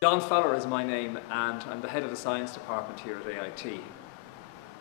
John Fowler is my name and I'm the head of the science department here at AIT.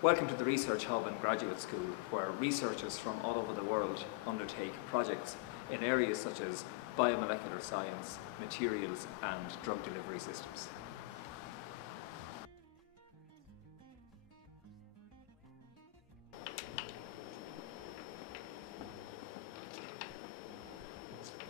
Welcome to the Research Hub and Graduate School, where researchers from all over the world undertake projects in areas such as biomolecular science, materials and drug delivery systems.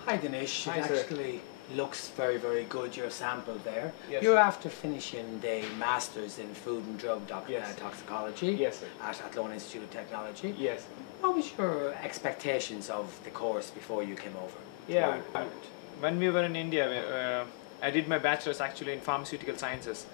Hi Dinesh, Hi, it sir. actually looks very, very good, your sample there. Yes, You're sir. after finishing the Masters in Food and Drug Yes. Toxicology Yes, sir. at Athlone Institute of Technology. Yes. What was your expectations of the course before you came over? to Yeah. Ireland? When we were in India, I did my bachelor's actually in pharmaceutical sciences.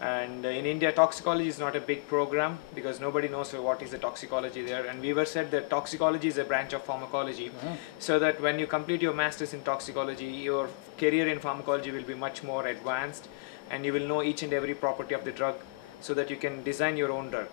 And in India, toxicology is not a big program because nobody knows what is the toxicology there. And we were said that toxicology is a branch of pharmacology. So that when you complete your master's in toxicology, your career in pharmacology will be much more advanced and you will know each and every property of the drug so that you can design your own drug.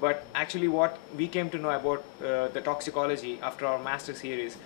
But actually what we came to know about the toxicology after our master's here is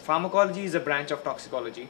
pharmacology is a branch of toxicology,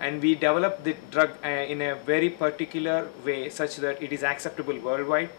and we develop the drug in a very particular way such that it is acceptable worldwide,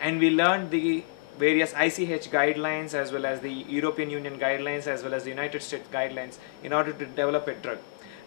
and we learned the various ICH guidelines as well as the European Union guidelines as well as the United States guidelines in order to develop a drug.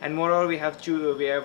And moreover, we have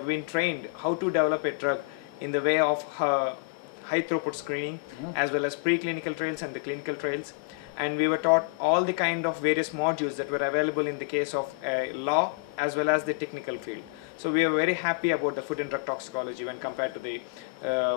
been trained how to develop a drug in the way of high throughput screening as well as preclinical trials and the clinical trials. And we were taught all the kind of various modules that were available in the case of law as well as the technical field. So we are very happy about the food and drug toxicology when compared to the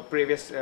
previous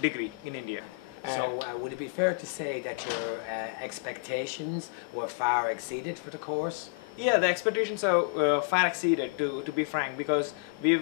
degree in India. So would it be fair to say that your expectations were far exceeded for the course? Yeah, the expectations are far exceeded, to be frank, because we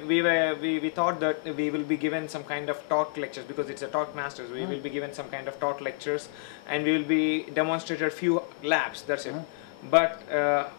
thought that we will be given some kind of taught lectures because it's a taught masters. We will be given some kind of taught lectures, and we will be demonstrated few labs. That's it. But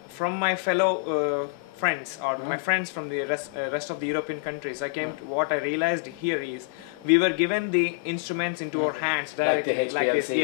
from my fellow friends or my friends from the rest of the European countries, I came to what I realized here is we were given the instruments into our hands directly, like this, the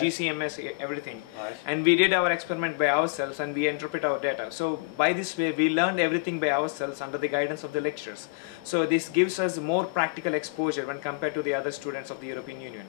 GCMS, everything, and we did our experiment by ourselves and we interpret our data. So by this way we learned everything by ourselves under the guidance of the lecturers. So this gives us more practical exposure when compared to the other students of the European Union.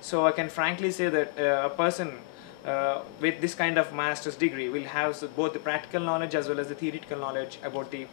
So I can frankly say that a person with this kind of master's degree will have both the practical knowledge as well as the theoretical knowledge about the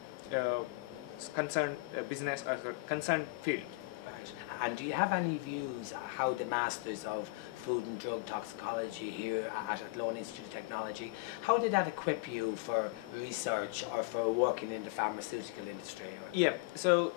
concerned business or concerned field. Right. And do you have any views how the Masters of Food and Drug Toxicology here at Athlone Institute of Technology, how did that equip you for research or for working in the pharmaceutical industry? Yeah, so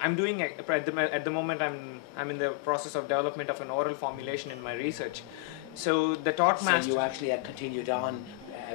I'm doing at the moment I'm in the process of development of an oral formulation in my research. So the taught master. So you actually had continued on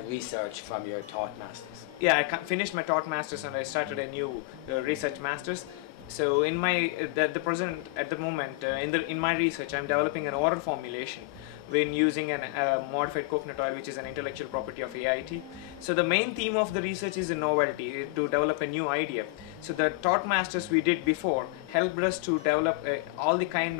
research from your taught masters. Yeah, I finished my taught masters and I started a new research masters. So in my at the moment in my research, I'm developing an oral formulation when using a modified coconut oil, which is an intellectual property of AIT. So the main theme of the research is a novelty, to develop a new idea. So the taught masters we did before helped us to develop all the kind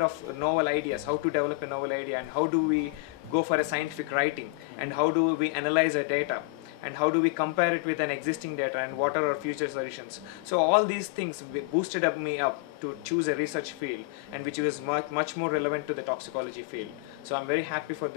of novel ideas, how to develop a novel idea and how do we go for a scientific writing and how do we analyze our data and how do we compare it with an existing data and what are our future solutions. So all these things boosted me up to choose a research field, and which was much more relevant to the toxicology field. So I'm very happy for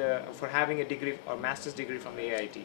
having a degree or master's degree from the AIT.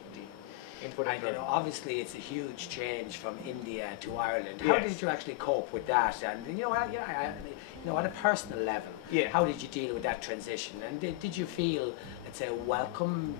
And you know, obviously it's a huge change from India to Ireland. How did you actually cope with that? And you know, at a personal level, how did you deal with that transition? And did you feel, let's say, welcomed?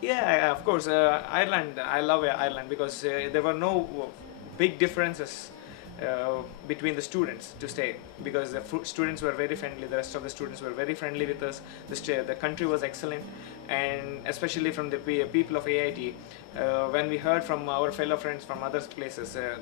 Yeah, of course. Ireland, I love Ireland because there were no big differences between the students to stay, because the students were very friendly. The rest of the students were very friendly with us. The country was excellent, and especially from the people of AIT, when we heard from our fellow friends from other places, the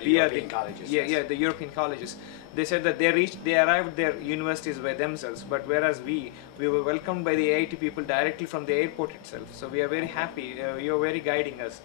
European colleges. The European colleges, they said that they arrived their universities by themselves, but whereas we were welcomed by the AIT people directly from the airport itself. So we are very happy. You are very guiding us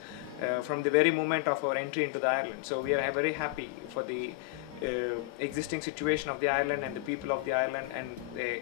from the very moment of our entry into the Ireland. So we are very happy for the existing situation of the island and the people of the island and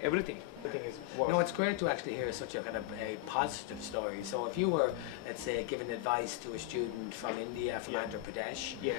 everything. Everything is worse. No, it's great to actually hear such a kind of a positive story. So if you were, let's say, giving advice to a student from India, from Andhra Pradesh, you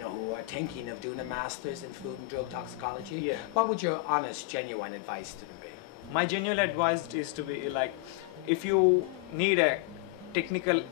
know, who are thinking of doing a master's in food and drug toxicology, what would your honest, genuine advice to them be? My genuine advice is to be like, if you need a technical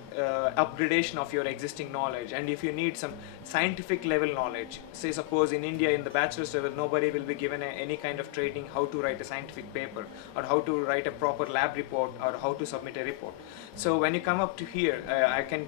upgradation of your existing knowledge, and if you need some scientific level knowledge, say suppose in India in the bachelor's level nobody will be given any kind of training how to write a scientific paper or how to write a proper lab report or how to submit a report. So when you come up to here, I can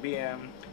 be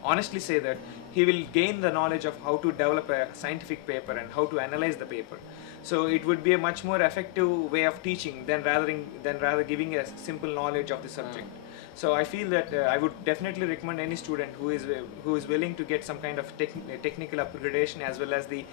honestly say that he will gain the knowledge of how to develop a scientific paper and how to analyze the paper. So it would be a much more effective way of teaching than rather giving a simple knowledge of the subject. So I feel that I would definitely recommend any student who is willing to get some kind of technical upgradation as well as the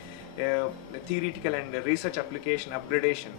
theoretical and research application upgradation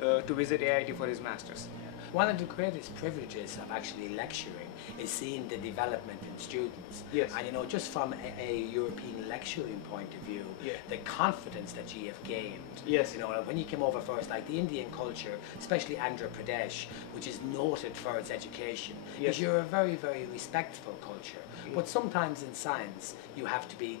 to visit AIT for his masters. One of the greatest privileges of actually lecturing is seeing the development in students. And you know, just from a European lecturing point of view, the confidence that you have gained. You know, when you came over first, like the Indian culture, especially Andhra Pradesh, which is noted for its education, is you're a very, very respectful culture. But sometimes in science, you have to be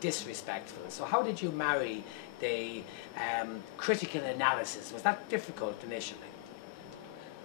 disrespectful. So how did you marry the critical analysis? Was that difficult initially?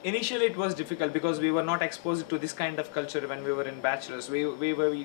Initially it was difficult because we were not exposed to this kind of culture when we were in bachelors. We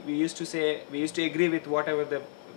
used to agree with whatever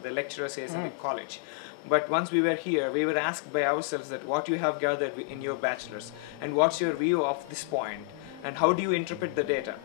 the lecturer says in the college. But once we were here, we were asked by ourselves that what you have gathered in your bachelors and what's your view of this point and how do you interpret the data,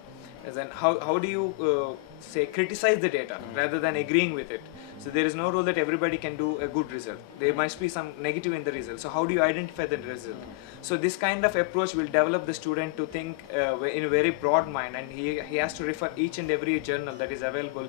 and then how do you say criticize the data rather than agreeing with it. So there is no rule that everybody can do a good result. There must be some negative in the result. So how do you identify the result? So this kind of approach will develop the student to think in a very broad mind, and he has to refer each and every journal that is available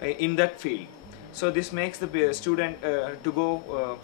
in that field. So this makes the student to go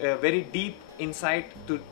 very deep insight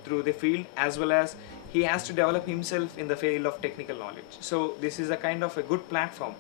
through the field, as well as he has to develop himself in the field of technical knowledge. So this is a kind of a good platform.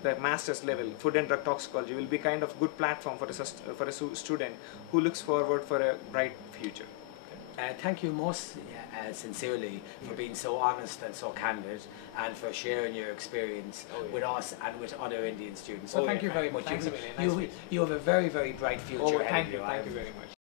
The master's level, food and drug toxicology, will be kind of good platform for a student who looks forward for a bright future. Thank you most sincerely for being so honest and so candid, and for sharing your experience with us and with other Indian students. So thank you very much. Thanks a million. You have a very, very bright future ahead of you. Thank you very much.